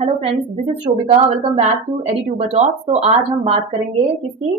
Hello friends, this is Shobhika. Welcome back to ADTuber talks. तो आज हम बात करेंगे किसकी?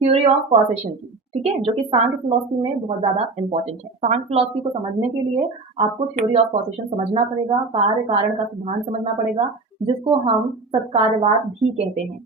थ्योरी ऑफ कॉसेशन की। ठीक है, जो कि सांख्य फिलॉसफी में बहुत ज्यादा इंपॉर्टेंट है। सांख्य फिलॉसफी को समझने के लिए आपको थ्योरी ऑफ कॉसेशन समझना पड़ेगा, कार्य कारण का सिद्धांत समझना पड़ेगा, जिसको हम सत्कार्यवाद भी कहते हैं।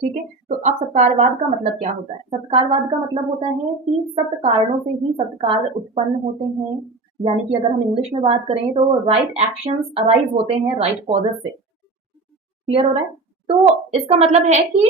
ठीक है, तो अब सत्कार्यवाद का मतलब क्या होता है? सत्कार्यवाद का मतलब होता है कि सत्य कारणों से ही सत्कार्य उत्पन्न होते हैं। यानी कि अगर हम इंग्लिश में बात करें तो राइट एक्शंस अराइज होते हैं राइट कॉजेस से। क्लियर हो रहा है? तो इसका मतलब है कि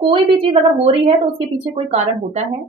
कोई भी चीज अगर हो रही है तो उसके पीछे कोई कारण होता है,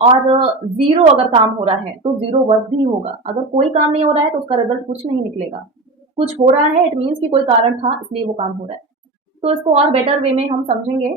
और जीरो अगर काम हो रहा है तो जीरो वर्क भी होगा। अगर कोई काम नहीं हो रहा है तो उसका रिजल्ट कुछ नहीं निकलेगा। कुछ हो रहा है इट मीन्स कि कोई कारण था, इसलिए वो काम हो रहा है। तो इसको और बेटर वे में हम समझेंगे,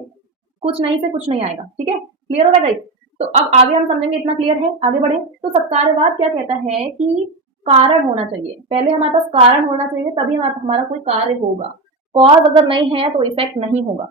कुछ नहीं से कुछ नहीं आएगा। ठीक है, क्लियर होगा गाइस? तो अब आगे हम समझेंगे, इतना क्लियर है? आगे बढ़े। तो सत्कार्यवाद क्या कहता है कि कारण होना चाहिए, पहले हमारे पास कारण होना चाहिए, तभी हमारा कोई कार्य होगा। कॉज अगर नहीं है तो इफेक्ट नहीं होगा।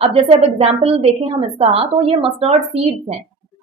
अब जैसे अब एग्जाम्पल देखें हम इसका, तो ये मस्टर्ड सीड्स हैं।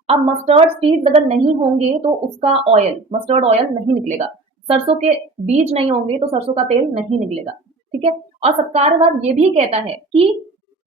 अब मस्टर्ड सीड्स अगर नहीं होंगे तो उसका ऑयल, मस्टर्ड ऑयल नहीं निकलेगा। सरसों के बीज नहीं होंगे तो सरसों का तेल नहीं निकलेगा। ठीक है, और सत्कारवाद ये भी कहता है कि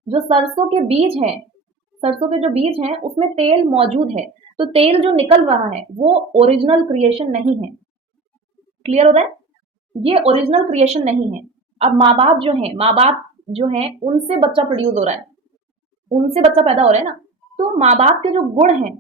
जो सरसों के बीज हैं, सरसों के जो बीज हैं उसमें तेल मौजूद है, तो तेल जो निकल रहा है वो ओरिजिनल क्रिएशन नहीं है। क्लियर हो रहा है? ये ओरिजिनल क्रिएशन नहीं है। अब माँ बाप जो है उनसे बच्चा प्रोड्यूस हो रहा है, उनसे बच्चा पैदा हो रहा है ना। तो माँ बाप के जो गुण हैं,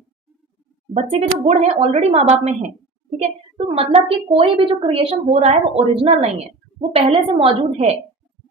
बच्चे के जो गुण हैं ऑलरेडी माँ बाप में हैं। ठीक है, तो मतलब कि कोई भी जो क्रिएशन हो रहा है वो ओरिजिनल नहीं है, वो पहले से मौजूद है।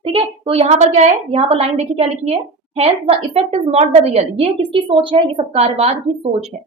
ठीक है, तो यहाँ पर क्या है, यहाँ पर लाइन देखिए क्या लिखी है, hence the effect is not the real. ये किसकी सोच है? ये सत्कारवाद की सोच है।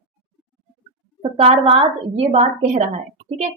सत्कारवाद ये बात कह रहा है। ठीक है,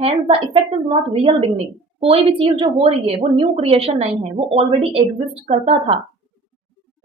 hence the effect is not real beginning. कोई भी चीज जो हो रही है वो न्यू क्रिएशन नहीं है, वो ऑलरेडी एग्जिस्ट करता था।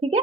ठीक है,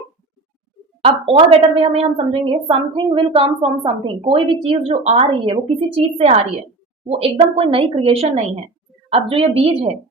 अब और बेटर वे में हम समझेंगे, something will come from something. कोई भी चीज जो आ रही है वो किसी चीज से आ रही है, वो एकदम कोई नई क्रिएशन नहीं है। अब जो ये बीज है,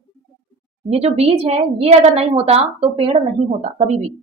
ये जो बीज है, ये अगर नहीं होता तो पेड़ नहीं होता, कभी भी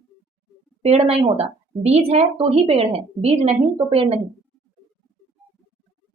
पेड़ नहीं होता। बीज है तो ही पेड़ है, बीज नहीं तो पेड़ नहीं।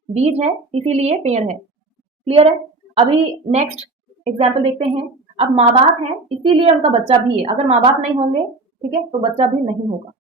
बीज है इसीलिए पेड़ है। क्लियर है? अभी नेक्स्ट एग्जाम्पल देखते हैं। अब माँ बाप है इसीलिए उनका बच्चा भी है, अगर माँ बाप नहीं होंगे, ठीक है, तो बच्चा भी नहीं होगा।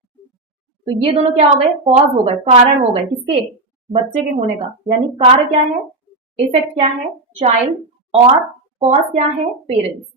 तो ये दोनों क्या हो गए? कॉज हो गए, कारण हो गए किसके? बच्चे के होने का। यानी कार्य क्या है? इफेक्ट क्या है? चाइल्ड। और कॉज क्या है? पेरेंट्स।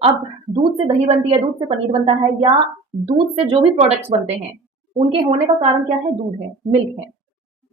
अब दूध से दही बनती है, दूध से पनीर बनता है, या दूध से जो भी प्रोडक्ट्स बनते हैं, उनके होने का कारण क्या है? दूध है, मिल्क है।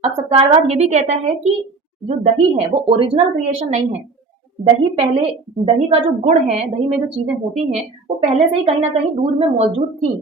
अब सत्कारवाद ये भी कहता है कि जो दही है वो ओरिजिनल क्रिएशन नहीं है। दही पहले, दही का जो गुण है, दही में जो चीजें होती हैं वो पहले से ही कहीं ना कहीं दूध में मौजूद थी,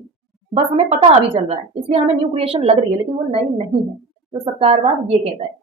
बस हमें पता अभी चल रहा है, इसलिए हमें न्यू क्रिएशन लग रही है, लेकिन वो नई नहीं है। तो सत्कारवाद ये कहता है।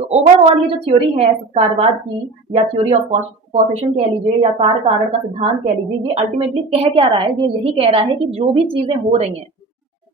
तो ओवरऑल ये जो थ्योरी है सत्कारवाद की, या थ्योरी ऑफ कॉसेशन कह लीजिए, या कार्य कारण का सिद्धांत कह लीजिए, ये अल्टीमेटली कह क्या रहा है? ये यही कह रहा है कि जो भी चीजें हो रही हैं,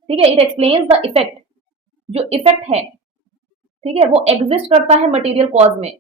ठीक है, इट एक्सप्लेन्स द इफेक्ट। जो इफेक्ट है, ठीक है, वो एग्जिस्ट करता है मटेरियल कॉज में,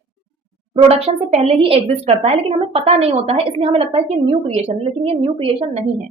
प्रोडक्शन से पहले ही एग्जिस्ट करता है, लेकिन हमें पता नहीं होता है, इसलिए हमें लगता है कि न्यू क्रिएशन, लेकिन ये न्यू क्रिएशन नहीं है।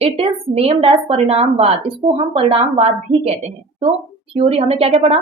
इट इज नेम्ड एज परिणामवाद, इसको हम परिणामवाद भी कहते हैं। तो थ्योरी हमने क्या क्या पढ़ा?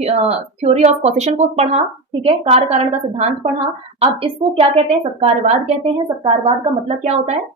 थ्योरी ऑफ कॉसेशन को पढ़ा, ठीक है, कार्य कारण का सिद्धांत पढ़ा। अब इसको क्या कहते हैं? सत्कारवाद कहते हैं। सत्कारवाद का मतलब क्या होता है?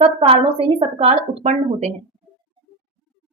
सत्कारणों से ही सत्कार उत्पन्न होते हैं।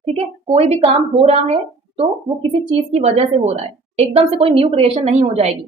ठीक है, कोई भी काम हो रहा है तो वो किसी चीज की वजह से हो रहा है, एकदम से कोई न्यू क्रिएशन नहीं हो जाएगी।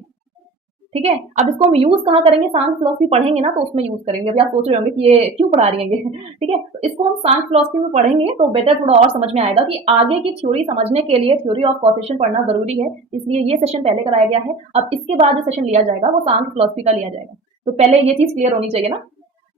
ठीक है, अब इसको हम यूज कहाँ करेंगे? सांख्य फिलॉसफी पढ़ेंगे ना, तो उसमें यूज करेंगे। अभी आप सोच रहे होंगे कि ये क्यों पढ़ा रही है ये ठीक है, तो इसको हम सांख्य फिलॉसफी में पढ़ेंगे तो बेटर थोड़ा और समझ में आएगा कि आगे की थ्योरी समझने के लिए थ्योरी ऑफ कॉसेशन पढ़ना जरूरी है, इसलिए ये सेशन पहले कराया गया है। अब इसके बाद जो सेशन लिया जाएगा वो सांख्य फिलॉसफी का लिया जाएगा, तो पहले ये चीज क्लियर होनी चाहिए ना।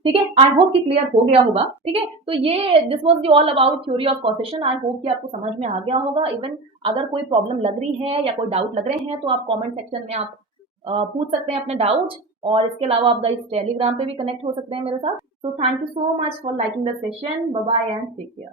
ठीक है, आई होप कि क्लियर हो गया होगा। ठीक है, तो ये this was the all about theory of causation. I hope कि आपको समझ में आ गया होगा। इवन अगर कोई प्रॉब्लम लग रही है या कोई डाउट लग रहे हैं तो आप कमेंट सेक्शन में आप पूछ सकते हैं अपने डाउट, और इसके अलावा आप गाइस टेलीग्राम पे भी कनेक्ट हो सकते हैं मेरे साथ। So thank you so much for liking the session. Bye bye and take care.